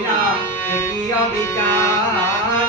না কি অবিচার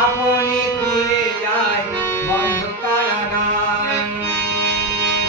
আপনি খুলে যায় বন্ধ কারাগার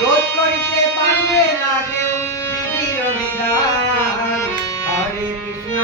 রোধ করিতে পারবে না কেউ বিধির বিধান হরে কৃষ্ণ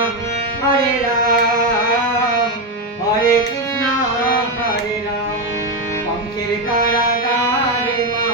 হরে রাম হরে কৃষ্ণ হরে রাম কংসের কারাগারে মা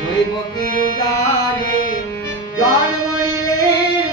দৈব কিরুদারে জল মরিলেন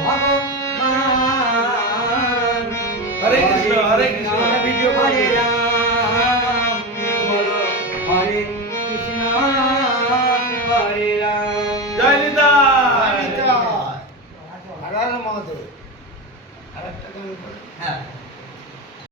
ভগবান হরে কৃষ্ণ ভিডিও হরে রাম হরে কৃষ্ণ হরে রাম জয় নিতাই আগার মহাদেব হ্যাঁ